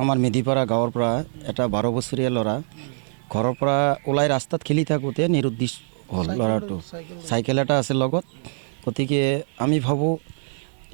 আমাৰ মেধিপাৰা গাঁৱৰ পৰা এটা 12 বছৰীয়া ল'ৰা ঘৰৰ পৰা ওলাই ৰাস্তাত খেলি থাকোঁতে নিৰুদ্দেশ হ'ল ল'ৰাটো। চাইকেল এটা আছে লগত। গতিকে আমি ভাবোঁ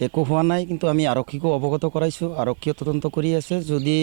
একো হোৱা নাই, কিন্তু আমি আৰক্ষীকো অৱগত কৰাইছোঁ। আৰক্ষীয়ে তদন্ত কৰি আছে। যদি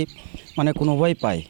মানে কোনোবাই পায়,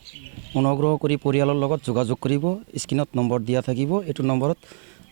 অনুগ্ৰহ কৰি পৰিয়ালৰ লগত যোগাযোগ কৰিব। স্ক্ৰীণত নম্বৰ দিয়া থাকিব। এইটো নম্বৰত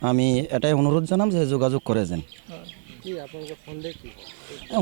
আমি এটাই অনুৰোধ জনাম যে যোগাযোগ কৰে যেন।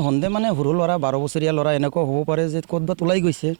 সন্দেহ মানে সৰু ল'ৰা, 12 বছৰীয়া ল'ৰা, এনেকুৱা হ'ব পাৰে যে ক'ৰবাত ওলাই গৈছে,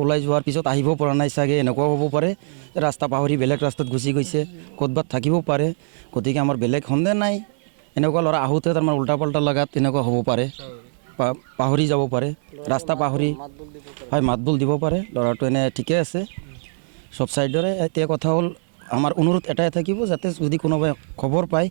ওলাই যোৱাৰ পিছত আহিব পৰা নাই চাগে, এনেকুৱাও হ'ব পাৰে। ৰাস্তা পাহৰি বেলেগ ৰাস্তাত গুচি গৈছে, ক'ৰবাত থাকিব পাৰে। গতিকে আমাৰ বেলেগ সন্দেহ নাই। এনেকুৱা ল'ৰা আহোঁতে তাৰমানে উল্টা পাল্টা লগাত তেনেকুৱা হ'ব পাৰে, পাহৰি যাব পাৰে, ৰাস্তা পাহৰি হয় মাতবোল দিব পাৰে। ল'ৰাটো এনে ঠিকে আছে চব চাইডৰে। এতিয়া কথা হ'ল আমাৰ অনুৰোধ এটাই থাকিব, যাতে যদি কোনোবাই খবৰ পায়,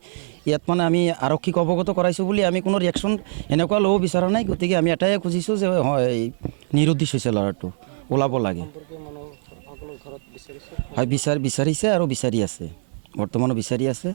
ইয়াত মানে আমি আৰক্ষীক অৱগত কৰাইছোঁ বুলি আমি কোনো ৰিয়েকশ্যন এনেকুৱা ল'ব বিচৰা নাই। গতিকে আমি এটাই খুজিছোঁ যে হয় নিৰুদ্দেশ হৈছে ল'ৰাটো, ওলাব লাগে। হয় বিচাৰিছে আৰু বিচাৰি আছে, বৰ্তমানো বিচাৰি আছে।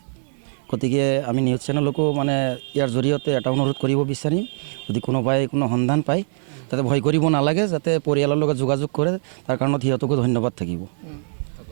গতিকে আমি নিউজ চেনেলকো মানে ইয়াৰ জৰিয়তে এটা অনুৰোধ কৰিব বিচাৰিম, যদি কোনোবাই কোনো সন্ধান পায় তাতে ভয় কৰিব নালাগে, যাতে পৰিয়ালৰ লগত যোগাযোগ কৰে। তাৰ কাৰণত সিহঁতকো ধন্যবাদ থাকিব।